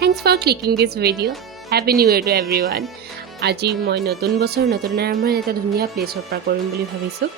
Thanks for clicking this video. Happy New Year to everyone. আজি মই নতুন বছৰ নতুন আৰম্ভৰ এটা ধুনীয়া প্লেচৰ পৰা কৰিম বুলি ভাবিছোঁ।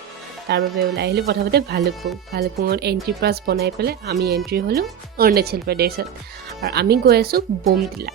তাৰ বাবে ওলাই আহিলোঁ প্ৰথমতে ভালুকপুঙত এণ্ট্ৰি পাছ বনাই পেলাই আমি এণ্ট্ৰি হ'লোঁ অৰুণাচল প্ৰদেশত। আৰু আমি গৈ আছোঁ বমডিলা,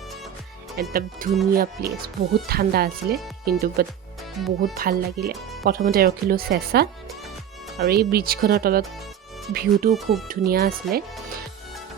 এটা ধুনীয়া প্লেচ। বহুত ঠাণ্ডা আছিলে কিন্তু বহুত ভাল লাগিলে। প্ৰথমতে ৰখিলোঁ চেঁচাত, আৰু এই ব্ৰিজখনৰ তলত ভিউটো খুব ধুনীয়া আছিলে।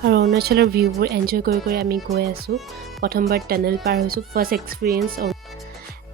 আৰু অৰুণাচলৰ ভিউবোৰ এনজয় কৰি আমি গৈ আছোঁ। প্ৰথমবাৰ টানেল পাৰ হৈছোঁ, ফাৰ্ষ্ট এক্সপিৰিয়েঞ্চ।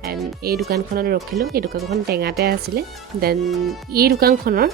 এণ্ড এই দোকানখনত ৰখিলোঁ। এই দোকানখন টেঙাতে আছিলে। দেন এই দোকানখনৰ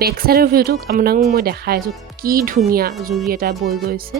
বেক চাইডৰ ভিউটো আপোনালোকক মই দেখাই আছোঁ। কি ধুনীয়া জুৰি এটা বৈ গৈছে।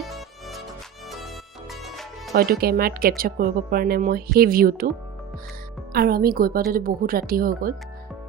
হয়তো কেমেৰাত কেপচাৰ কৰিব পৰা নাই মই সেই ভিউটো। আৰু আমি গৈ পাওঁতে বহুত ৰাতি হৈ গ'ল,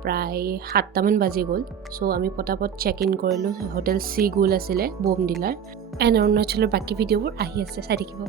প্ৰায় 7টামান বাজি গ'ল। চ' আমি পটাপট চেক ইন কৰিলোঁ। হোটেল চি গুল আছিলে বমডিলাৰ। এণ্ড অৰুণাচলৰ বাকী ভিডিঅ'বোৰ আহি আছে, চাই থাকিব।